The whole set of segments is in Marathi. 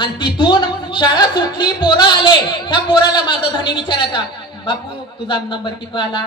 आणि तिथून शाळा सुटली, पोरं आले, त्या पोराला माझा धनी विचारायचा, बापू तुझा नंबर किती आला?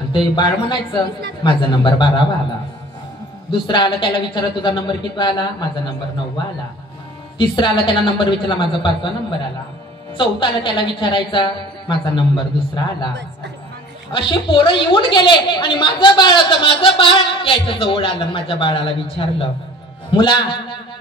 आणि ते बाळ म्हणायचं, माझा नंबर 12वा आला. दुसरा आला, त्याला विचारलं तुझा नंबर किती आला? माझा नंबर 9वा आला. तिसरा आला, त्याला नंबर विचारला, माझा 5वा नंबर आला. चौथाला त्याला विचारायचा, माझा नंबर 2रा आला. अशी पोरं येऊन गेले आणि माझं बाळ यायच्या जवळ आलं. माझ्या बाळाला विचारलं, मुला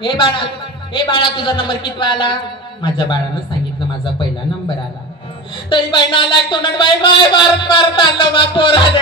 ए बाळा तुझा नंबर किती आला? माझ्या बाळानं सांगितलं, माझा पहिला नंबर आला. तरी बाई नालायक तोंडात बाई मारत आणलं बा पोराने,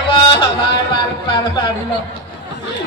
मारत आणलं.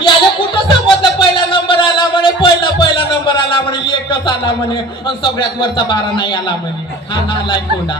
याला कुठं समजलं पहिला नंबर आला म्हणे, पहिला नंबर आला म्हणे, एकच आला म्हणे, आणि सगळ्यात वरचा 12 नाही आला म्हणे. हा नालायक तोंडा.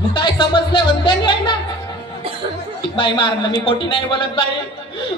मग काय समजलं म्हणते नाही ना. बाई मारलं, मी खोटी नाही बोलत बाई.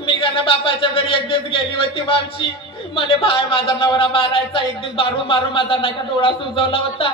मी गाणं बापाच्या घरी एक दिवस गेली होती मावशी, म्हणे भाई माझा नवरा मारायचा. एक दिवस मारून माझा नाही का डोळा सुजवला होता.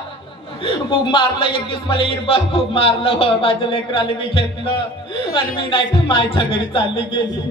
खूप मारलं एक दिवस मला, इरबा खूप मारलं. माझ्या लेकराला मी घेतलं आणि मी नाही का मायच्या घरी चालली गेली.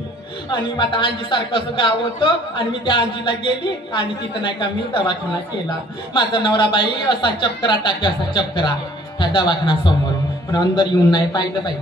आणि आता आंजी सारखं असं गाव होतं आणि मी त्या आंजीला गेली आणि तिथं नाही का मी दवाखाना केला. माझा नवरा बाई असा चक्रा टाके, असा चक्रा त्या दवाखाना समोरून, पण अंदर येऊन नाही पाहिलं बाई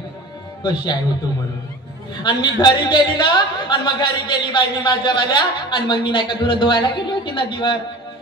कशी आहे होतो म्हणून. आणि मी घरी गेली ना, आणि मग घरी गेली बाई मी माझ्यावाल्या, आणि मग मी नाही का धुरं धुवायला गेली होती नदीवर.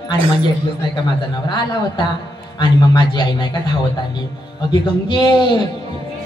आणि मग एक दिवस नाही का माझा नवरा आला होता आणि मग माझी आई नाही का धावत आली, अगे गंगे,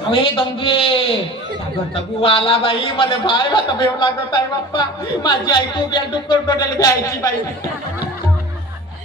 अवे गंगे. घरचा बुवा आला बाई, मला भाई आता भेव लागत आहे बाप्पा. माझी आई खूप या डुक्कर टोट्याला भ्यायची बाई,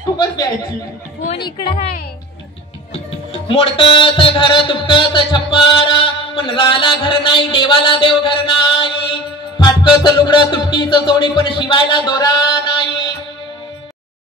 खूपच भ्यायची. फोन इकडे आहे. मोडकत घर तुटकत छप्पर, पण राला घर नाही, देवाला देव घर नाही. फाटकत लुगडं तुटकीच चोडी, पण शिवायला दोरा नाही.